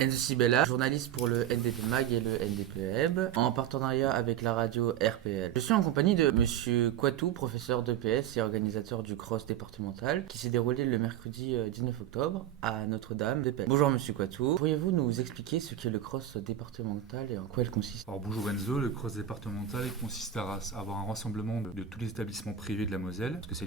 Enzo Sibella, journaliste pour le NDP Mag et le NDP Web, en partenariat avec la radio RPL. Je suis en compagnie de Monsieur Quatou, professeur d'EPS et organisateur du cross départemental, qui s'est déroulé le mercredi 19 octobre à Notre-Dame d'Épelle. Bonjour Monsieur Quatou, pourriez-vous nous expliquer ce qu'est le cross départemental et en quoi il consiste? Alors bonjour Enzo, le cross départemental consiste à avoir un rassemblement de tous les établissements privés de la Moselle, parce que c'est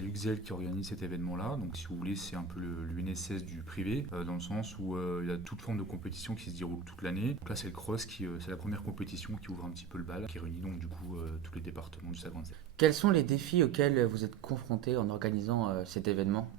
l'UXEL qui organise cet événement-là, donc si vous voulez c'est un peu l'UNSS du privé, dans le sens où il y a toute forme de compétition qui se déroule toute l'année. Donc là c'est le cross c'est la première compétition qui ouvre un petit peu le bal, qui réunit donc du coup tous les départements du Saguenay. Quels sont les défis auxquels vous êtes confrontés en organisant cet événement?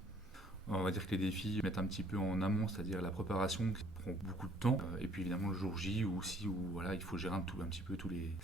On va dire que les défis mettent un petit peu en amont, c'est-à-dire la préparation qui prend beaucoup de temps, et puis évidemment le jour J où aussi où voilà il faut gérer un petit peu tous les,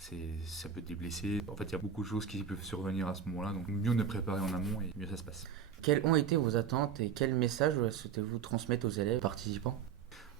ça peut être des blessés. En fait il y a beaucoup de choses qui peuvent survenir à ce moment-là, donc mieux on est préparé en amont et mieux ça se passe. Quelles ont été vos attentes et quel message souhaitez-vous transmettre aux élèves participants?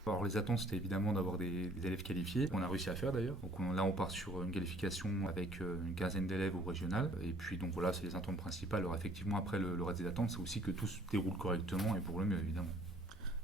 Alors les attentes c'était évidemment d'avoir des élèves qualifiés, on a réussi à faire d'ailleurs. Donc là on part sur une qualification avec une quinzaine d'élèves au régional, et puis donc voilà c'est les attentes principales. Alors effectivement après le reste des attentes c'est aussi que tout se déroule correctement et pour le mieux évidemment.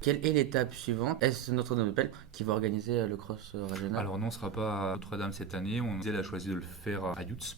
Quelle est l'étape suivante? Est-ce Notre-Dame-de-Pelle qui va organiser le cross régional? Alors non, on ne sera pas à Notre-Dame cette année. Elle a choisi de le faire à Yutz,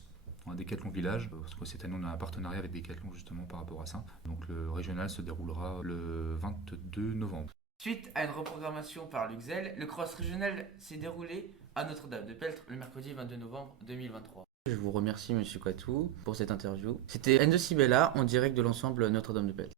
à Decathlon Village, parce que cette année on a un partenariat avec Decathlon justement par rapport à ça. Donc le régional se déroulera le 22 novembre. Suite à une reprogrammation par l'UXEL, le cross régional s'est déroulé à Notre-Dame-de-Peltre le mercredi 22 novembre 2023. Je vous remercie Monsieur Quatou pour cette interview. C'était Enzo Sibella en direct de l'ensemble Notre-Dame-de-Peltre.